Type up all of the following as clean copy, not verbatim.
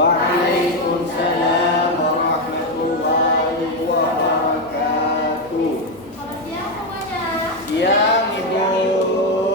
Waalaikumsalam warahmatullahi wabarakatuh. Selamat siang semuanya. Siang Ibu.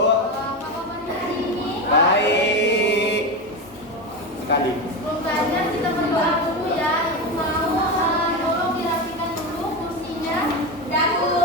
Apa kabar hari ini? Baik sekali. Sebelum belajar kita berdoa dulu ya. Ibu mau tolong dirapikan dulu kursinya. Udah Bu.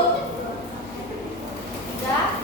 Udah.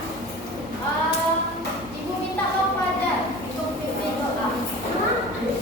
Ibu minta Bang Fajar untuk pimpin doa.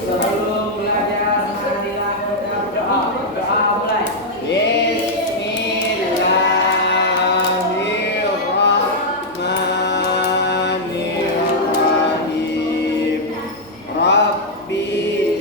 Sebelum belajar marilah kita berdoa. Doa mulai. Bismillahirrahmanirrahim. Rabbi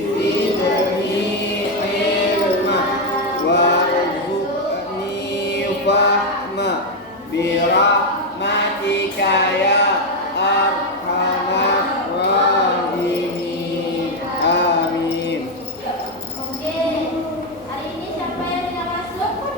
zidni ilma warzuqni fahma birahmatika ya arhamar rahimin. Amin. Oke. Hari ini siapa yang tidak masuk?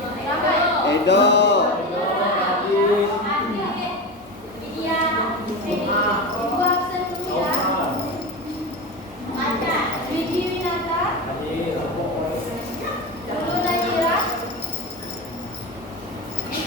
Siapa? Edo. Ibu absen dulu ya. Ada Widi Winata, Lulu Najira,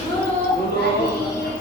Lulu Nadif,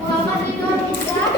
Muhammad Ridho Rizal,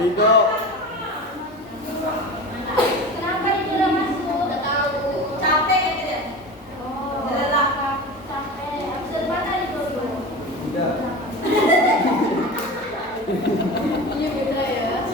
Ridho. Kenapa itu udah masuk? Udah tahu. Capek gitu ya? Oh, capek. Absen mana Ridho? Iya beda ya.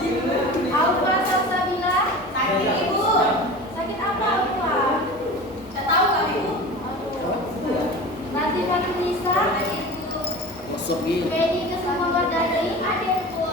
Alfa Salsabila. Sakit Ibu. Sakit apa Alfa? Tidak tahu kali Ibu. Nanti Pak Nisa. Masuk gini. Pedi Kesuma Wadani. Adik Bu.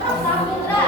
Saputra.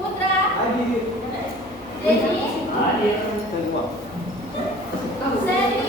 Putra. Dedi. Semua. Seri.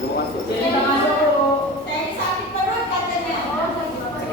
Coba masuk. Saya sakit perut katanya. Oh, sakit perut.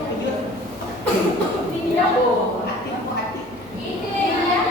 Video. Ini ya.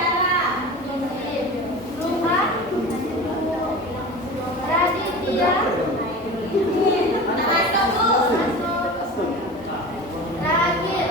Rumah. Raditya. Ragil.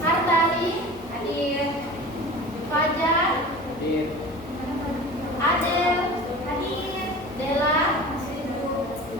Hartari. Fajar. Adel. Dela.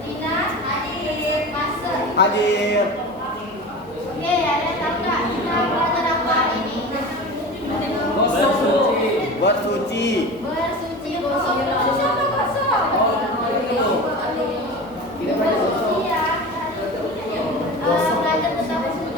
Dina. Master. Hadir. Oke, ada tahu nggak kita belajar apa hari ini? Buat suci. Bersuci gosok. Suci apa gosok? Bersuci ya. Belajar tentang bersuci.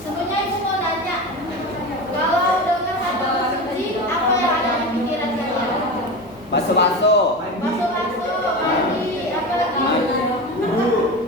Sebelumnya ibu mau nanya, kalau dengar kata bersuci, apa yang ada di pikiran kalian? Baso-baso. Masuk-masuk, mandi, apa lagi?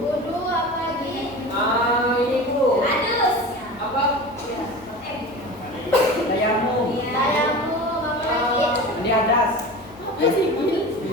Wudu, apa lagi? Adus. Tayamum, apa lagi?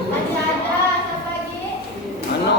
Masih ada, apa lagi? Ano?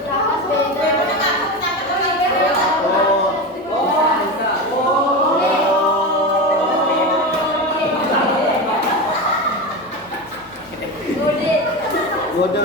Betapas beda. Godel.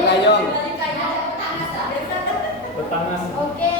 Layong. Oke.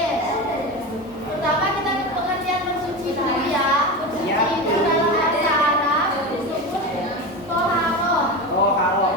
Pertama kita pengertian bersuci dulu ya. Bersuci itu dalam bahasa Arab disebut toharoh,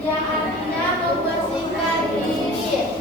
yang artinya membersihkan diri.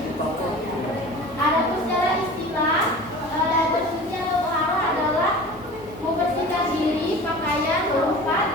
Adapun secara istilah, bersuci atau toharoh adalah membersihkan diri, pakaian, tempat,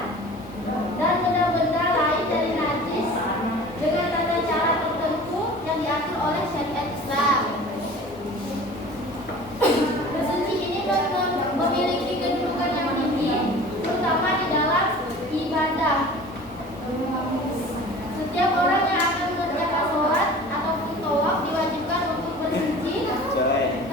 dan benda-benda lain dari najis dengan tata cara tertentu yang diatur oleh syariat Islam.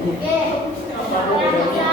Oke, selanjutnya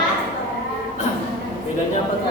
Bedanya apa tuh?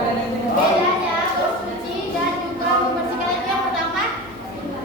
bedanya bersuci dan juga membersihkan itu yang pertama.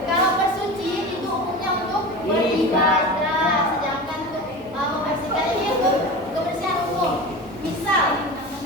Kalau bersuci itu umumnya untuk beribadah, sedangkan untuk membersihkan ini untuk kebersihan umum. Misal,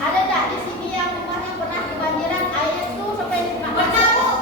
ada nggak di sini yang rumahnya pernah kebanjiran air itu sampai masuk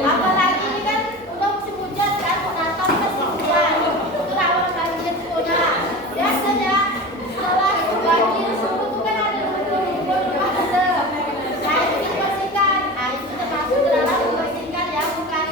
apalagi ini kan udah musim hujan kan, mau datang kan hujan itu rawan banjir tuh. Nah, biasanya setelah banjir suhu tuh kan ada lumpur-lumpur ada. Nah, itu dibersihkan. Nah, itu termasuk ke dalam membersihkan ya, bukan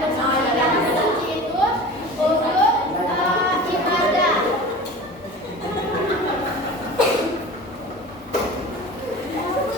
bersuci. Karena bersuci itu untuk ibadah.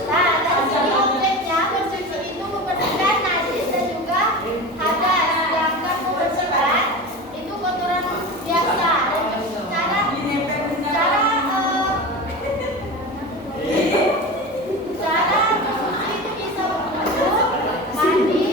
Nah, dari segi objeknya bersuci itu membersihkan najis dan juga hadas. Sedangkan membersihkan itu kotoran biasa. Dan cara bersuci itu bisa berwudu, mandi,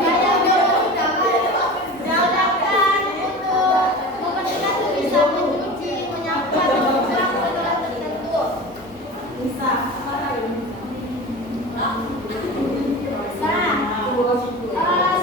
gaya sedangkan untuk membersihkan itu bisa mencuci, menyapu atau membuang kotoran tertentu.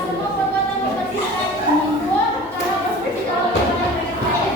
Semua perbuatan membersihkan itu kalau bersuci dalam keadaan air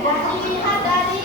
dan dilihat dari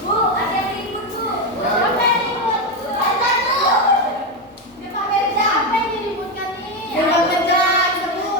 Bu, ada yang ribut Bu. Siapa yang ribut? Ada tuh. Siapa yang diributkan nih? Yang bejat, Bu.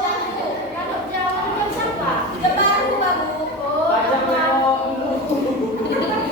Kalau jawab kan siapa? Baru. Oh,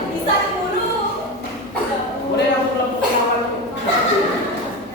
bisa diburu. Boleh langsung langsung ke awal.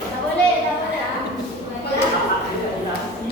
Tak boleh ya.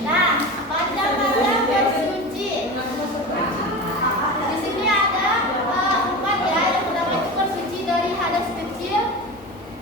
Nah, macam-macam bersuci. Di sini ada 4 ya. Yang pertama itu bersuci dari hadas kecil.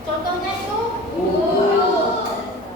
Contohnya itu wudu.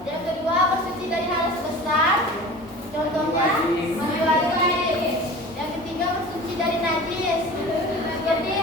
Yang kedua bersuci dari hadas besar. Contohnya mandi wajib. Yang ketiga bersuci dari najis. Jadi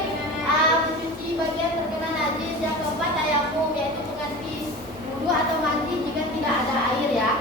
mencuci bagian terkena najis. Yang keempat tayamum, yaitu mengganti wudu atau mandi jika tidak ada air ya.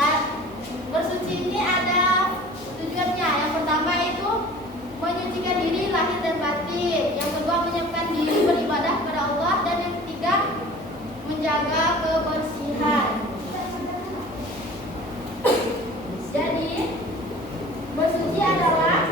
Nah, bersuci ini ada tujuannya. Yang pertama itu menyucikan diri lahir dan batin. Yang kedua menyiapkan diri beribadah kepada Allah. Dan yang ketiga menjaga kebersihan. Jadi bersuci adalah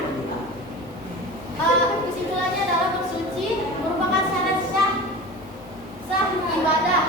kesimpulannya adalah bersuci merupakan syarat sah ibadah.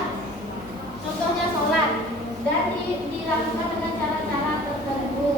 Contohnya sholat dan dilakukan dengan cara-cara tertentu.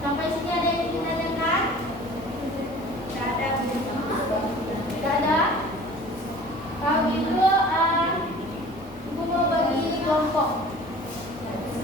Sampai sini ada yang ditanyakan? Tidak ada. Kalau gitu, Ibu mau bagi kelompok.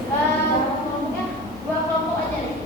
Kelompoknya 2 kelompok aja deh.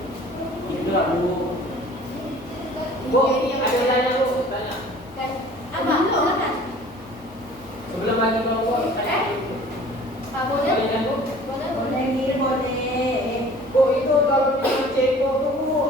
Itulah Bu. Bu, ada yang tanya Bu, tanya. Apa? Silakan. Sebelum bagi kelompok, tanya. Pak boleh? Tanya Bu. Boleh. Bu, itu kalau minum ceko tuh Bu.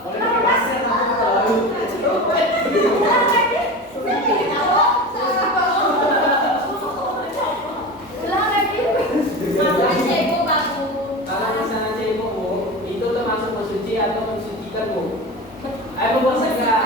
Boleh dikasih aku tahu. Kalau misalnya ceko Bu, itu termasuk bersuci atau mensucikan Bu? Ayo membersihkan.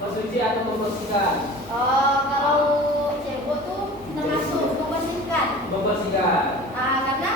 Bersuci atau membersihkan? Kalau cebok tuh termasuk membersihkan. Membersihkan. Karena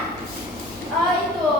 itu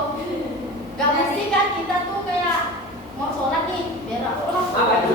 gak mesti kan kita tuh kayak mau sholat nih biar Allah. Apa itu?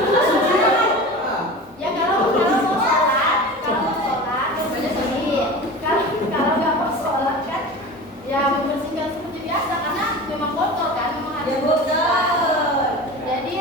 Ya kalau mau sholat bersihin. Kalau nggak mau sholat kan ya membersihkan seperti biasa karena memang kotor kan, memang harus bersihkan. Jadi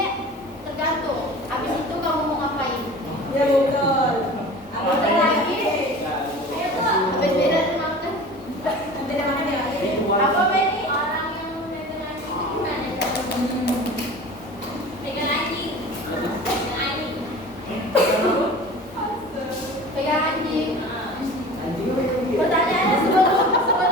tergantung. Habis itu kamu mau ngapain? Ya bukan.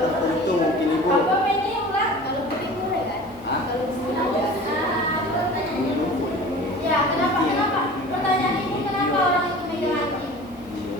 Itu mungkin ibu. Apa ini ulang? Kalau begini boleh kan? Hah? Kalau begini ada. Ya, kenapa? Pertanyaan ibu kenapa orang itu megang anjing?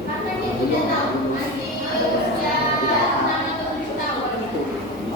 Karena dia tidak tahu anjing usia 6 atau 7 tahun.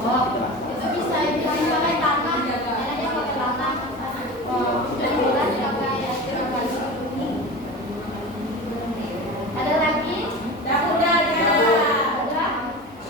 Oh, itu bisa pakai tanah, karena dia pakai tanah. Oh, jadi jelas pakai ya. Ada lagi? Udah.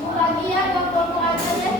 Mau lagi ya, dua kelompok aja ya.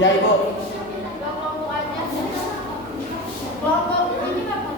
Ya ibu. Dua kelompok aja. Kelompok ini apa?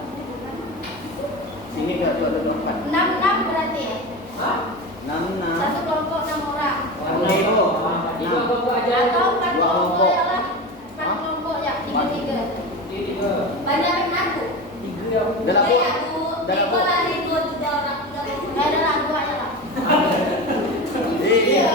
Sini berarti ada 4. 6 berarti ya? Hah? 6. Satu kelompok 6 orang. Oke ibu. Dua kelompok aja. Atau 4 Dua kelompok kelompok. ya lah. 4 kelompok ya, 3-3. Tiga. Banyakin aku. Tiga. Dan aku. Dan aku. Gak ada lagu aja lah. Iya.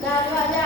Lagu aja.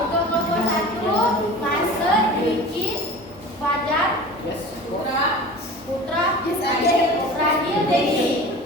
Untuk kelompok 1, Masen, Ricky, Fajar, Yes. Putra, Radil, Dedi.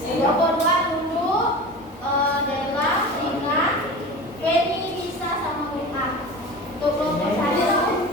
Kelompok 2 dulu, Dela, Rina, Kenny, Lisa, sama Wima. Untuk kelompok 1,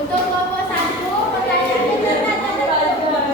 untuk kelompok 1, pertanyaannya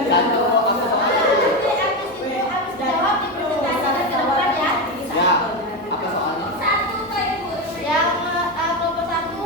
Satu apa soalnya? habis jawab dipresentasikan ke depan ya. Ya. Apa soalnya? Yang kelompok 1,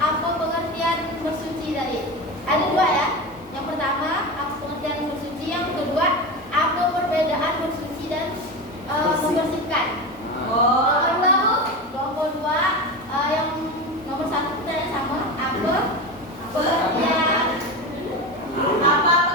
apa pengertian bersuci tadi? Ada 2 ya. Yang pertama, apa pengertian bersuci. Yang kedua, apa perbedaan bersuci dan membersihkan. Kelompok 2, yang nomor 1 pertanyaan sama. Apa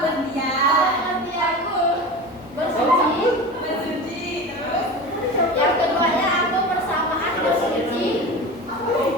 pengertian bersuci? Yang keduanya apa persamaan bersuci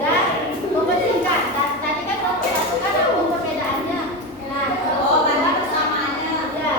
dan membersihkan. Tadi kan kelompok 1 kan apa perbedaannya. Nah, persamaannya. Ya.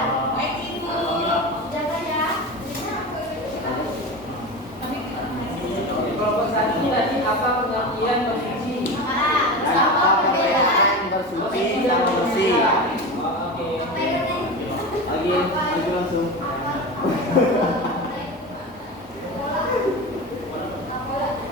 Jaga ya. Kelompok 1 tadi apa pengertian bersuci? Sama perbedaan. Bersuci sama bersih. Oke. Lagi langsung.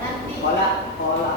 Nanti. Pola. Pola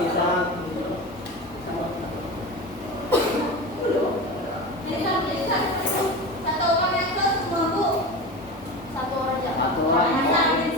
pisang. Satu orang aja. Satu orang.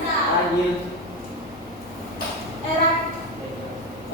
Rajin.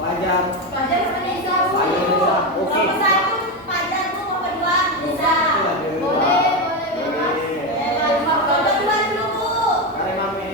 Wajar. Fajar sama Nisa. Fajar, Nisa. Oke. Bisa. Boleh bebas. Karena mame.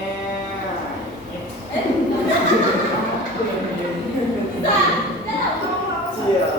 Siap.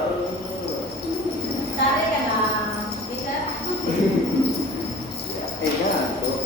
Jangan tuh.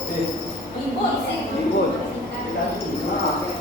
Libur. Nah, bikin lagi.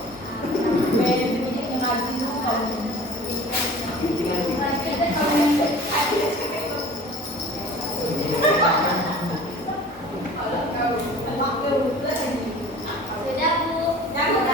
Sudah, Bu. Ya, nomor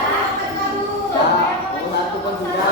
1 pun sudah.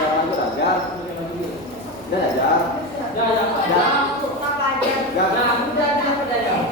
Jangan belajar. Udah ajar. Ya. Gak. Nah, udah pada jawab.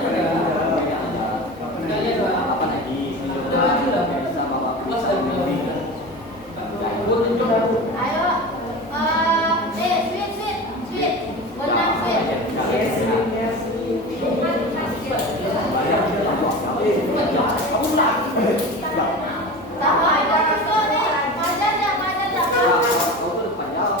Tahu aja itu nih. Majar ya. Kau tuh depan jawab.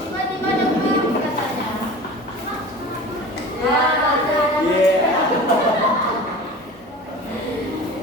Tiba-tiba nemu katanya. Ya, Yeah.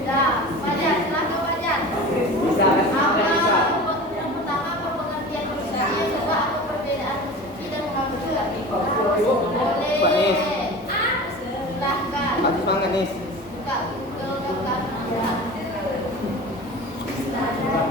Dah, Fajar, silakan Fajar. Bisa, Apa bisa. yang pertama pengertian bersuci, yang kedua apa perbedaan bersuci dan mengabur? Boleh. Nis. Silahkan. Masih semangat nih. Buka Google bukan.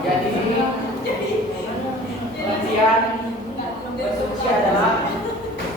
Jadi pengertian bersuci adalah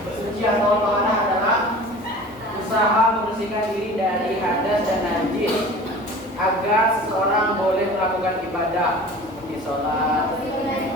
bersuci atau taharah adalah usaha membersihkan diri dari hadas dan najis agar seseorang boleh melakukan ibadah seperti sholat dan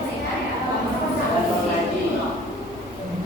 mengaji.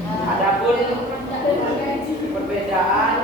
Adapun perbedaan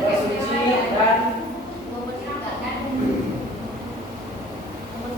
bersuci dan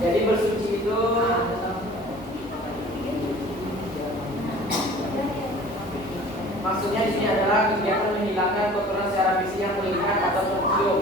jadi bersuci itu maksudnya di sini adalah kegiatan menghilangkan kotoran secara fisik yang terlihat atau tercium.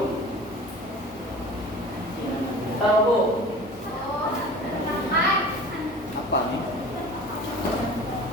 Tahu Bu? Apa nih?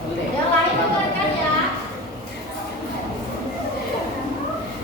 Boleh. Yang lain dengarkan ya.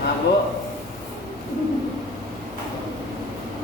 Nah, Bu.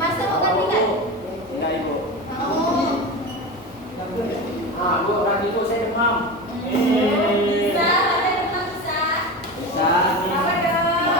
Masa mau gantikan? Enggak, Ibu. Mau. Ah, Bu, nanti itu saya demam. Bisa. Bisa.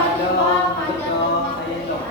Ada dong, saya dong.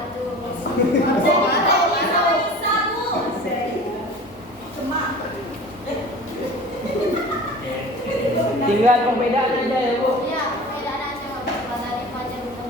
Tinggal perbedaan aja ya Bu. Iya, perbedaan aja kalau dari Fajar bukan.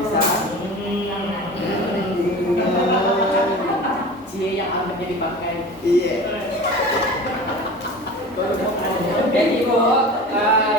Bisa. Cie yang alatnya dipakai. Iya. Jadi Bu,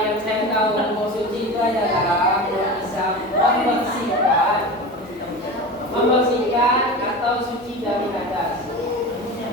yang saya tahu mau suci itu adalah bisa membersihkan atau suci dari hadas,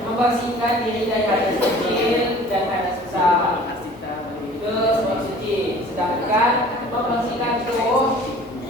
membersihkan diri dari hadas kecil dan hadas besar. Itu bersuci. Sedangkan membersihkan itu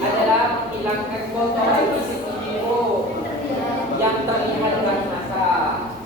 adalah menghilangkan kotoran fisik tubuh yang terlihat dengan masa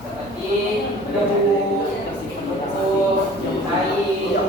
seperti debu, air,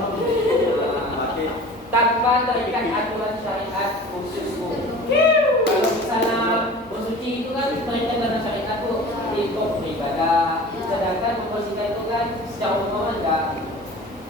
tanpa terikat aturan syariat khusus Bu. Kalau misalnya bersuci itu kan terikat dengan syariat Bu, untuk beribadah. Sedangkan membersihkan itu kan secara umum enggak.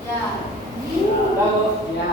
Ya. Tahu? Ya.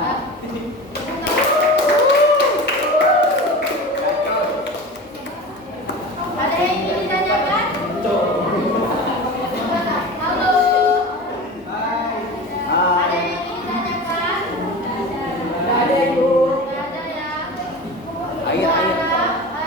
Ada yang ingin ditanyakan? Halo. Ada yang ingin ditanyakan? Ada Ibu. Nggak ada ya. Air.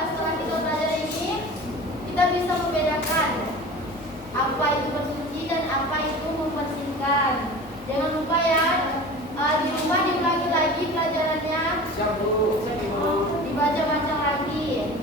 Setelah kita belajar ini, kita bisa membedakan apa itu bersuci dan apa itu membersihkan. Jangan lupa ya, di rumah diulangi lagi pelajarannya, Siap Bu, siap Ibu. dibaca-baca lagi.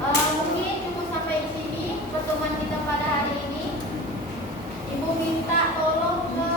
Mungkin cukup sampai di sini pertemuan kita pada hari ini. Ibu minta tolong ke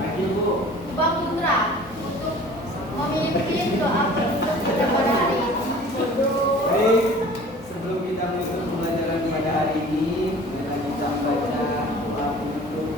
Pagi Bu. Bang Putra untuk memimpin doa penutup kita pada hari ini. Baik, sebelum kita menutup pembelajaran pada hari ini, dengan kita membaca doa penutup.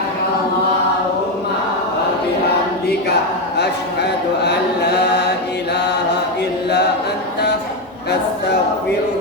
Subhanallahumma wa bihamdika asyhadu an la ilaha illa anta astaghfiruka